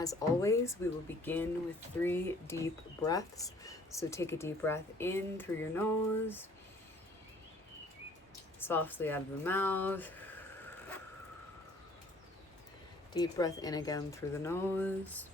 As always, we will begin with 3 deep breaths. So take a deep breath in through your nose, softly out of the mouth. Deep breath in again through the nose,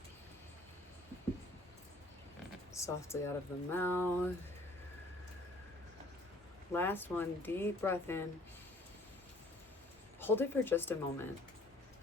softly out of the mouth. Last one, deep breath in. Hold it for just a moment.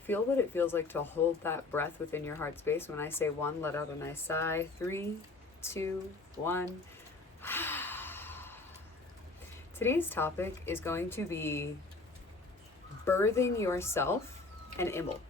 Feel what it feels like to hold that breath within your heart space. When I say 1, let out a nice sigh. 3, 2, 1. Today's topic is going to be birthing yourself and Imbolc.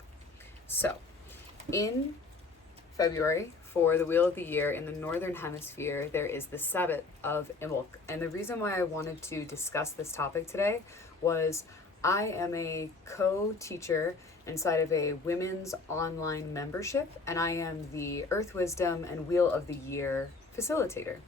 So, in February, for the Wheel of the Year in the Northern Hemisphere, there is the Sabbath of Imbolc. And the reason why I wanted to discuss this topic today was I am a co-teacher inside of a women's online membership, and I am the Earth Wisdom and Wheel of the Year facilitator.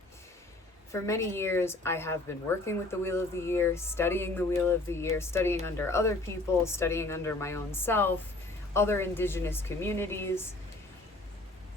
For many years, I have been working with the Wheel of the Year, studying the Wheel of the Year, studying under other people, studying under my own self, other indigenous communities.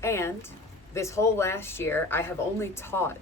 And this whole last year, I have only taught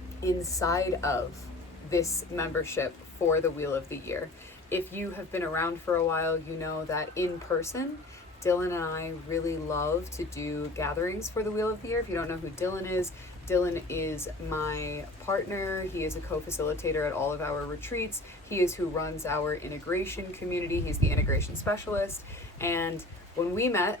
inside of this membership for the Wheel of the Year. If you have been around for a while, you know that in person, Dylan and I really love to do gatherings for the Wheel of the Year. If you don't know who Dylan is my partner. He is a co-facilitator at all of our retreats. He is who runs our integration community. He's the integration specialist. And when we met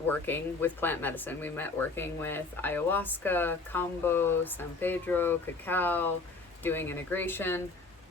working with plant medicine. We met working with ayahuasca, kambo, San Pedro, cacao, doing integration.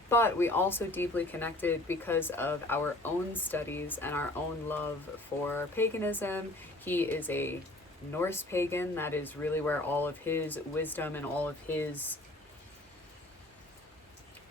But we also deeply connected because of our own studies and our own love for paganism. He is a Norse pagan. That is really where all of his wisdom and all of his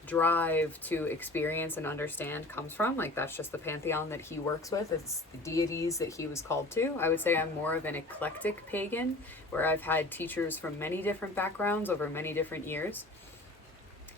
drive to experience and understand comes from. Like, that's just the pantheon that he works with. It's the deities that he was called to. I would say I'm more of an eclectic pagan, where I've had teachers from many different backgrounds over many different years.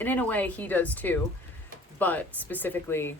And in a way, he does too. But specifically,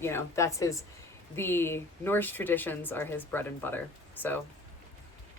the Norse traditions are his bread and butter. So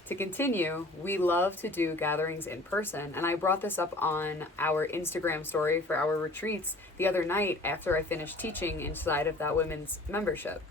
to continue, we love to do gatherings in person. And I brought this up on our Instagram story for our retreats the other night after I finished teaching inside of that women's membership.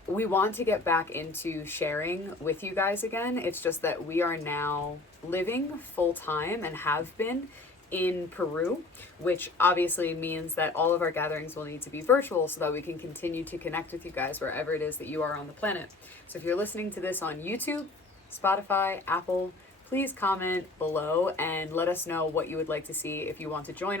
We want to get back into sharing with you guys again. It's just that we are now living full time and have been in Peru, which obviously means that all of our gatherings will need to be virtual so that we can continue to connect with you guys wherever it is that you are on the planet. So if you're listening to this on YouTube, Spotify, Apple, please comment below and let us know what you would like to see if you want to join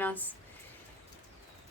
us.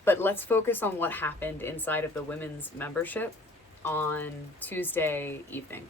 But let's focus on what happened inside of the women's membership on Tuesday evening.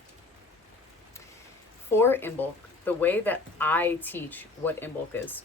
For Imbolc, the way that I teach what Imbolc is,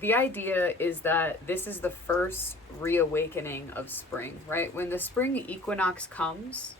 the idea is that this is the first reawakening of spring, right? When the spring equinox comes,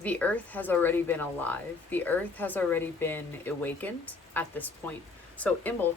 the earth has already been alive. The earth has already been awakened at this point. So Imbolc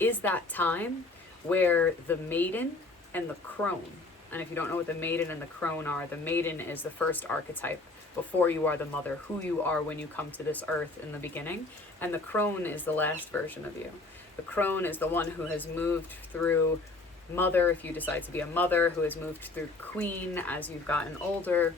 is that time where the maiden and the crone, and if you don't know what the maiden and the crone are, the maiden is the first archetype before you are the mother, who you are when you come to this earth in the beginning, and the crone is the last version of you. The crone is the one who has moved through mother, if you decide to be a mother, who has moved through queen as you've gotten older.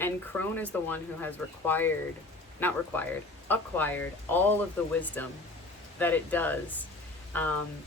And crone is the one who has acquired all of the wisdom that it does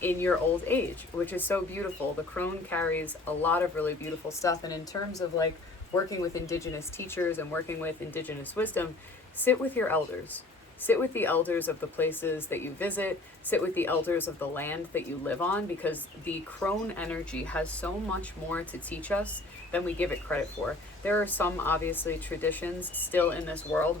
in your old age, which is so beautiful. The crone carries a lot of really beautiful stuff. And in terms of like working with indigenous teachers and working with indigenous wisdom, sit with your elders. Sit with the elders of the places that you visit. Sit with the elders of the land that you live on, because the crone energy has so much more to teach us than we give it credit for. There are some, obviously, traditions still in this world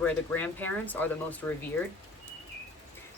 where the grandparents are the most revered,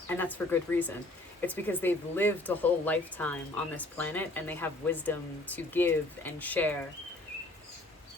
and that's for good reason. It's because they've lived a whole lifetime on this planet and they have wisdom to give and share.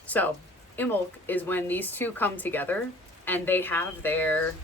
So, Imbolc is when these two come together and they have their,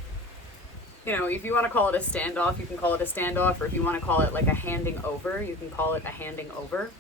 if you want to call it a standoff, you can call it a standoff, or if you want to call it like a handing over, you can call it a handing over.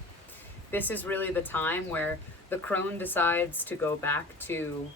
This is really the time where the crone decides to go back to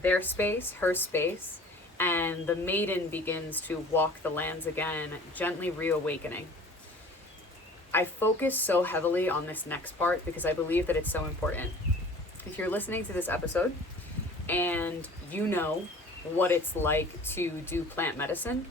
their space, her space, and the maiden begins to walk the lands again, gently reawakening. I focus so heavily on this next part because I believe that it's so important. If you're listening to this episode and you know what it's like to do plant medicine,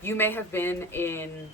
you may have been in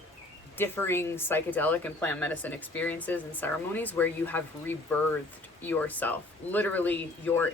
differing psychedelic and plant medicine experiences and ceremonies where you have rebirthed yourself. Literally, your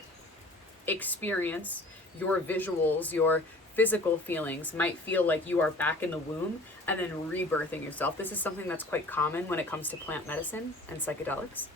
experience, your visuals, your physical feelings might feel like you are back in the womb and then rebirthing yourself. This is something that's quite common when it comes to plant medicine and psychedelics.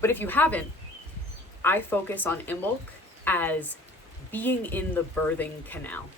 But if you haven't, I focus on Imbolc as being in the birthing canal.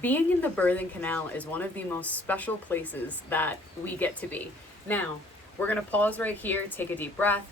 Being in the birthing canal is one of the most special places that we get to be. Now, we're going to pause right here, take a deep breath,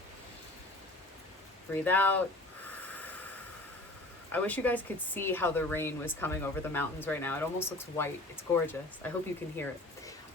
breathe out. I wish you guys could see how the rain was coming over the mountains right now. It almost looks white. It's gorgeous. I hope you can hear it.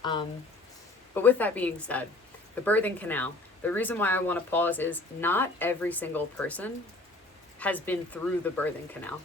But with that being said, the birthing canal, the reason why I want to pause is not every single person has been through the birthing canal.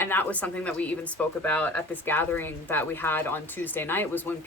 And that was something that we even spoke about at this gathering that we had on Tuesday night, was when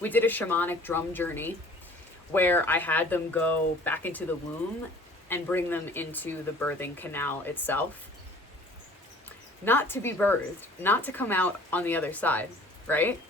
we did a shamanic drum journey where I had them go back into the womb and bring them into the birthing canal itself. Not to be birthed, not to come out on the other side, right?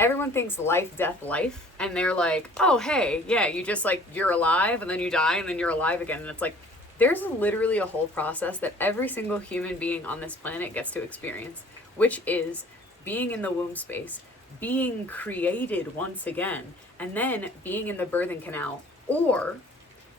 Everyone thinks life, death, life, and they're like, oh, hey, yeah, you're alive, and then you die, and then you're alive again. And it's like, there's literally a whole process that every single human being on this planet gets to experience, which is being in the womb space, being created once again, and then being in the birthing canal, or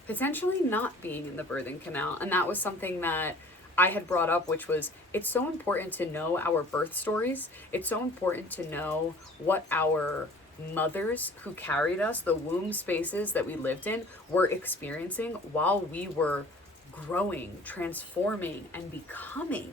potentially not being in the birthing canal. And that was something that I had brought up, which was, it's so important to know our birth stories. It's so important to know what our mothers who carried us, the womb spaces that we lived in, were experiencing while we were growing, transforming, and becoming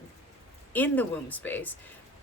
in the womb space.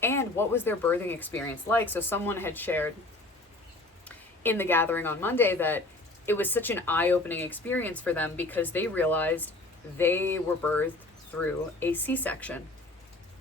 And what was their birthing experience like? So someone had shared in the gathering on Monday that it was such an eye-opening experience for them because they realized they were birthed through a C-section.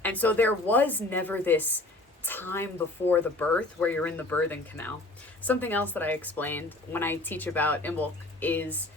And so there was never this time before the birth where you're in the birthing canal. Something else that I explained when I teach about Imbolc is,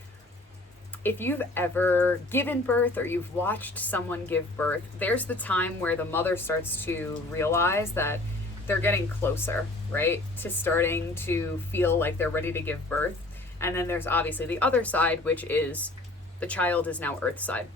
if you've ever given birth or you've watched someone give birth, there's the time where the mother starts to realize that they're getting closer, right, to starting to feel like they're ready to give birth. And then there's obviously the other side, which is the child is now earth side.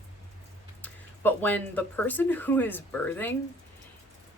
But when the person who is birthing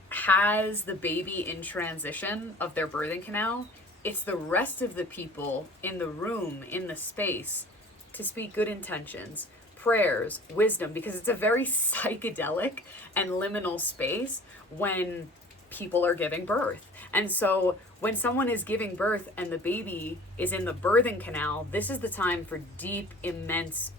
has the baby in transition of their birthing canal, it's the rest of the people in the room, in the space, to speak good intentions, prayers, wisdom, because it's a very psychedelic and liminal space when people are giving birth. And so when someone is giving birth and the baby is in the birthing canal, this is the time for deep, immense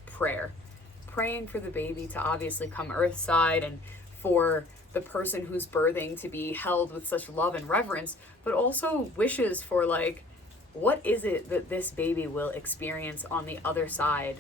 prayer. Praying for the baby to obviously come earthside, and for the person who's birthing to be held with such love and reverence, but also wishes for, like, what is it that this baby will experience on the other side?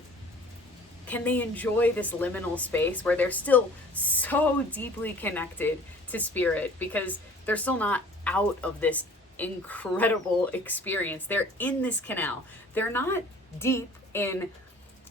Can they enjoy this liminal space where they're still so deeply connected to spirit, because they're still not out of this incredible experience? They're in this canal. They're not deep in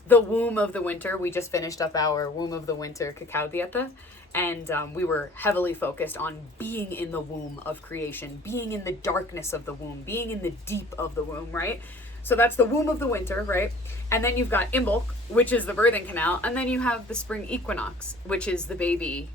the womb of the winter. We just finished up our womb of the winter cacao dieta, and we were heavily focused on being in the womb of creation, being in the darkness of the womb, being in the deep of the womb, right? So that's the womb of the winter, right? And then you've got Imbolc, which is the birthing canal, and then you have the spring equinox, which is the baby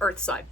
earth side.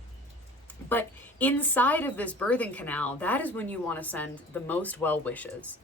But inside of this birthing canal, that is when you want to send the most well wishes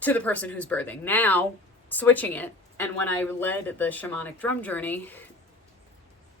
to the person who's birthing. Now, switching it, and when I led the shamanic drum journey,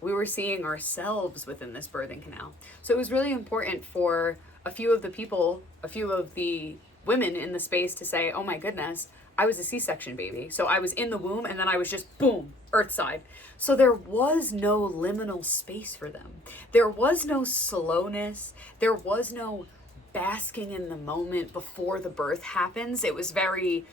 we were seeing ourselves within this birthing canal. So it was really important for a few of the women in the space to say, oh my goodness, I was a C-section baby. So I was in the womb and then I was just boom, earthside. So there was no liminal space for them. There was no slowness. There was no basking in the moment before the birth happens. It was very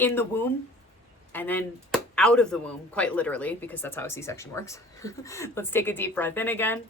in the womb, and then out of the womb, quite literally, because that's how a C-section works. Let's take a deep breath in again.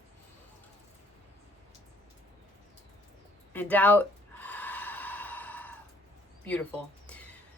And out. Beautiful.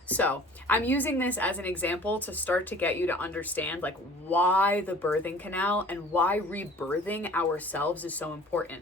So I'm using this as an example to start to get you to understand like why the birthing canal and why rebirthing ourselves is so important.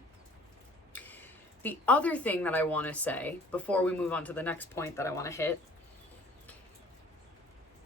The other thing that I want to say before we move on to the next point that I want to hit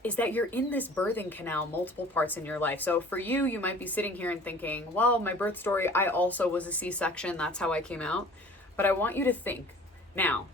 is that you're in this birthing canal multiple parts in your life. So for you, you might be sitting here and thinking, well, my birth story, I also was a C-section. That's how I came out. But I want you to think now.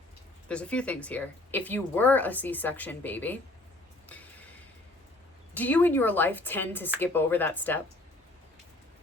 There's a few things here. If you were a C-section baby, do you in your life tend to skip over that step?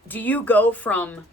Do you go from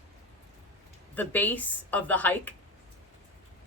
the base of the hike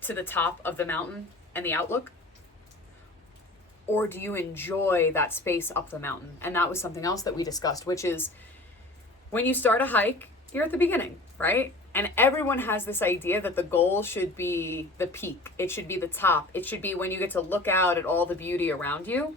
to the top of the mountain and the outlook? Or do you enjoy that space up the mountain? And that was something else that we discussed, which is when you start a hike, you're at the beginning, right? And everyone has this idea that the goal should be the peak. It should be the top. It should be when you get to look out at all the beauty around you.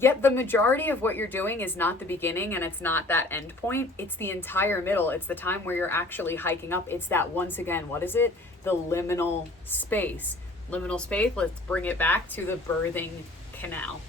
Yet the majority of what you're doing is not the beginning and it's not that end point. It's the entire middle. It's the time where you're actually hiking up. It's that, once again, what is it? The liminal space. Liminal space, let's bring it back to the birthing canal.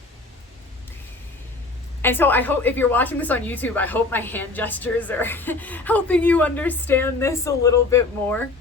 And so I hope, if you're watching this on YouTube, I hope my hand gestures are helping you understand this a little bit more.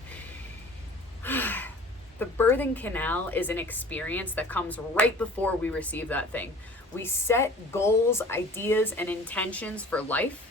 The birthing canal is an experience that comes right before we receive that thing. We set goals, ideas, and intentions for life,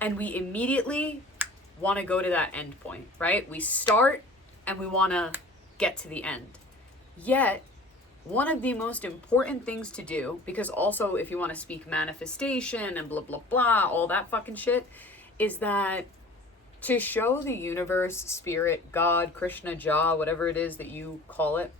and we immediately want to go to that end point, right? We start and we want to get to the end. Yet, one of the most important things to do, because also if you want to speak manifestation and blah, blah, blah, all that fucking shit, is that to show the universe, spirit, God, Krishna, Jah, whatever it is that you call it,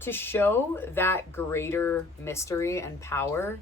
to show that greater mystery and power,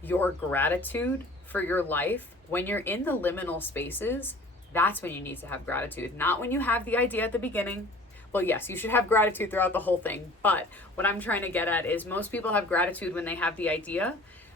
your gratitude for your life, when you're in the liminal spaces, that's when you need to have gratitude. Not when you have the idea at the beginning. Well, yes, you should have gratitude throughout the whole thing. But what I'm trying to get at is most people have gratitude when they have the idea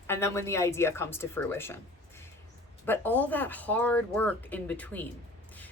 and then when the idea comes to fruition. But all that hard work in between.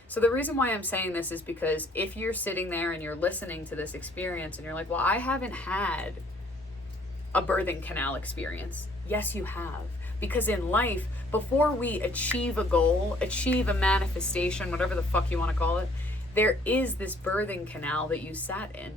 So the reason why I'm saying this is because if you're sitting there and you're listening to this experience and you're like, well, I haven't had a birthing canal experience. Yes, you have. Because in life, before we achieve a goal, achieve a manifestation, whatever the fuck you want to call it, there is this birthing canal that you sat in.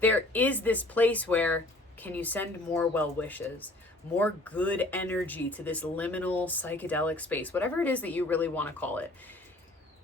There is this place where, can you send more well wishes, more good energy to this liminal psychedelic space, whatever it is that you really want to call it.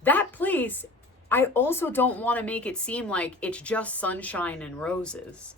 That place, I also don't want to make it seem like it's just sunshine and roses.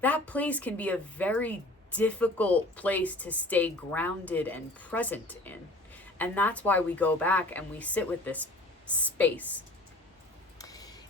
That place can be a very difficult place to stay grounded and present in. And that's why we go back and we sit with this space.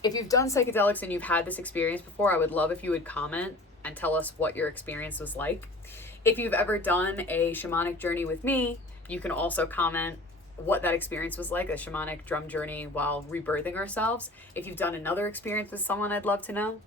If you've done psychedelics and you've had this experience before, I would love if you would comment and tell us what your experience was like. If you've ever done a shamanic journey with me, you can also comment what that experience was like, a shamanic drum journey while rebirthing ourselves. If you've done another experience with someone, I'd love to know.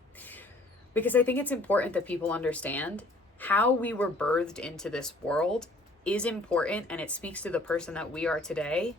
Because I think it's important that people understand how we were birthed into this world is important, and it speaks to the person that we are today.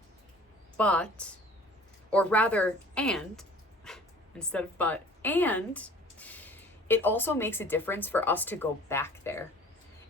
But, or rather, and, instead of but, and it also makes a difference for us to go back there.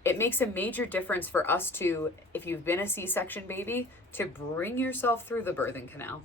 It makes a major difference for us to, if you've been a C-section baby, to bring yourself through the birthing canal,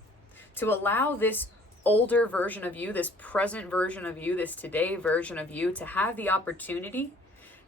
to allow this older version of you, this present version of you, this today version of you, to have the opportunity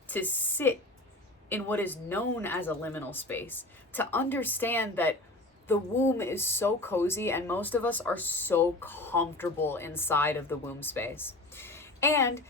to sit in what is known as a liminal space, to understand that the womb is so cozy and most of us are so comfortable inside of the womb space. And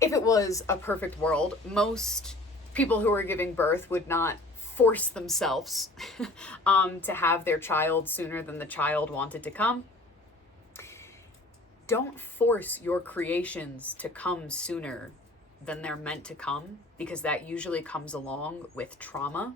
if it was a perfect world, most people who are giving birth would not force themselves to have their child sooner than the child wanted to come. Don't force your creations to come sooner than they're meant to come, because that usually comes along with trauma,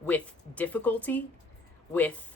with difficulty, with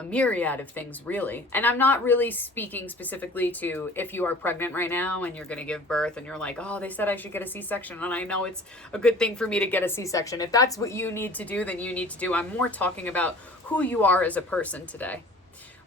a myriad of things, really. And I'm not really speaking specifically to if you are pregnant right now and you're going to give birth and you're like, oh, they said I should get a C-section and I know it's a good thing for me to get a C-section. If that's what you need to do, then you need to do. I'm more talking about who you are as a person today.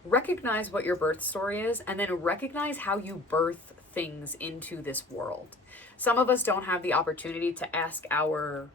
Recognize what your birth story is, and then recognize how you birth things into this world. Some of us don't have the opportunity to ask our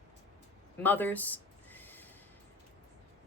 mothers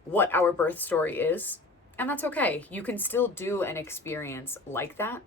what our birth story is, and that's okay. You can still do an experience like that.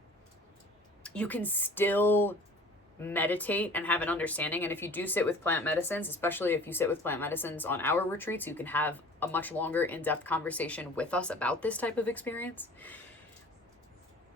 You can still meditate and have an understanding, and if you do sit with plant medicines, especially if you sit with plant medicines on our retreats, you can have a much longer in-depth conversation with us about this type of experience.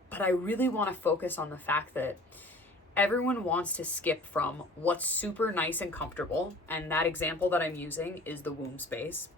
But I really want to focus on the fact that everyone wants to skip from what's super nice and comfortable, and that example that I'm using is the womb space,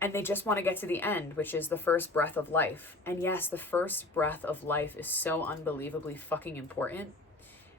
and they just want to get to the end, which is the first breath of life. And yes, the first breath of life is so unbelievably fucking important,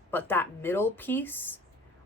but that middle piece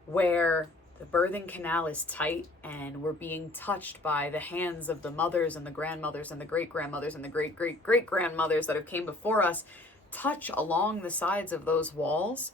where the birthing canal is tight and we're being touched by the hands of the mothers and the grandmothers and the great-grandmothers and the great-great-great-grandmothers that have came before us, touch along the sides of those walls,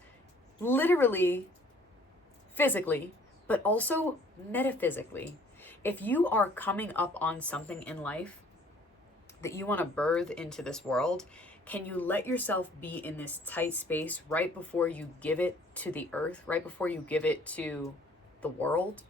literally, physically, but also metaphysically. If you are coming up on something in life that you want to birth into this world, can you let yourself be in this tight space right before you give it to the earth, right before you give it to the world,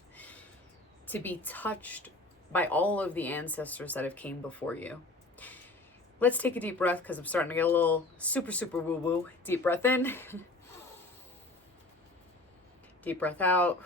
to be touched by all of the ancestors that have came before you? Let's take a deep breath, because I'm starting to get a little super woo-woo. Deep breath in. Deep breath out.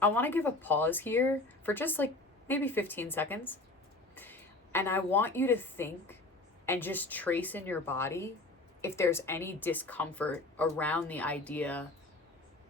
I want to give a pause here for just like maybe 15 seconds. And I want you to think and just trace in your body if there's any discomfort around the idea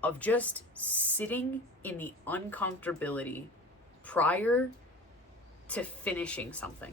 of just sitting in the uncomfortability prior to finishing something.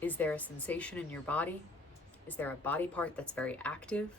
Is there a sensation in your body? Is there a body part that's very active?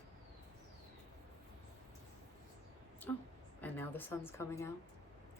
Oh, and now the sun's coming out.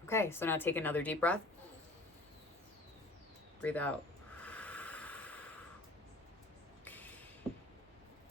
Okay, so now take another deep breath. Breathe out.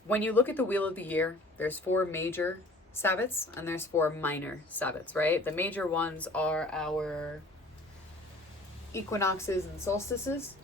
When you look at the wheel of the year, there's 4 major Sabbats and there's 4 minor Sabbats, right? The major ones are our equinoxes and solstices.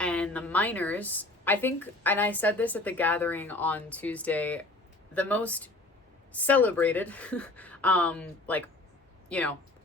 And the minors, I think, and I said this at the gathering on Tuesday, the most celebrated,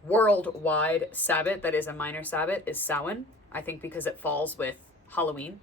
worldwide Sabbat that is a minor Sabbat is Samhain. I think because it falls with Halloween.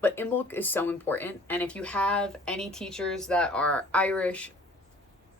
But Imbolc is so important. And if you have any teachers that are Irish,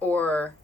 or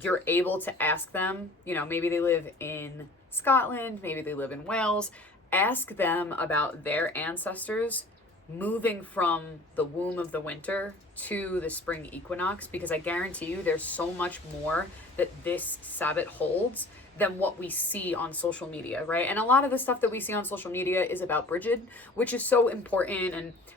you're able to ask them, maybe they live in Scotland, maybe they live in Wales, ask them about their ancestors moving from the womb of the winter to the spring equinox, because I guarantee you there's so much more that this Sabbat holds than what we see on social media, right? And a lot of the stuff that we see on social media is about Bridget, which is so important, and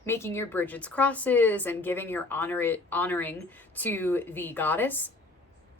making your Bridget's crosses and giving your honoring to the goddess.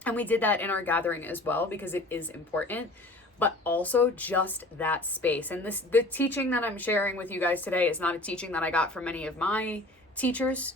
And we did that in our gathering as well, because it is important. But also just that space. And the teaching that I'm sharing with you guys today is not a teaching that I got from any of my teachers.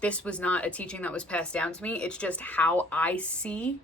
This was not a teaching that was passed down to me. It's just how I see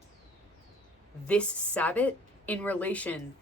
this Sabbat in relation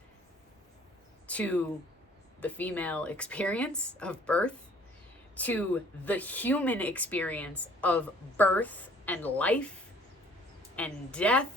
to the female experience of birth, to the human experience of birth and life and death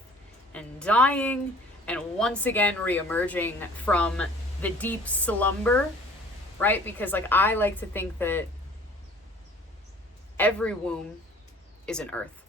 and dying, and once again re-emerging from the deep slumber, right? Because I like to think that every womb is an earth.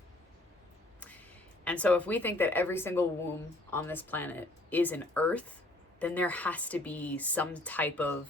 And so if we think that every single womb on this planet is an earth, then there has to be some type of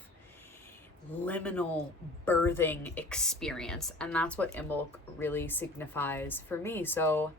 liminal birthing experience. And that's what Imbolc really signifies for me. So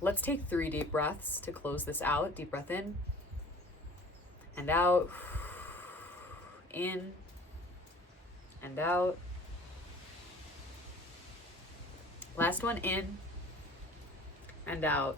let's take 3 deep breaths to close this out. Deep breath in and out, in and out. Last one in and out.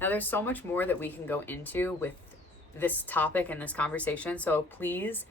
Now, there's so much more that we can go into with this topic and this conversation, so please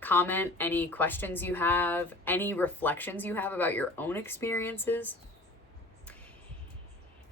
comment any questions you have, any reflections you have about your own experiences.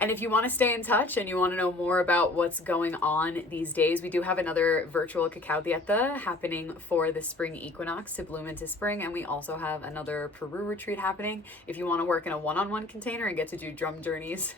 And if you want to stay in touch and you want to know more about what's going on these days, we do have another virtual cacao dieta happening for the spring equinox to bloom into spring. And we also have another Peru retreat happening. If you want to work in a one-on-one container and get to do drum journeys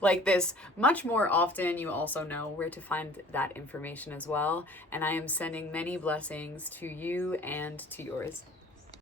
like this much more often, you also know where to find that information as well. And I am sending many blessings to you and to yours.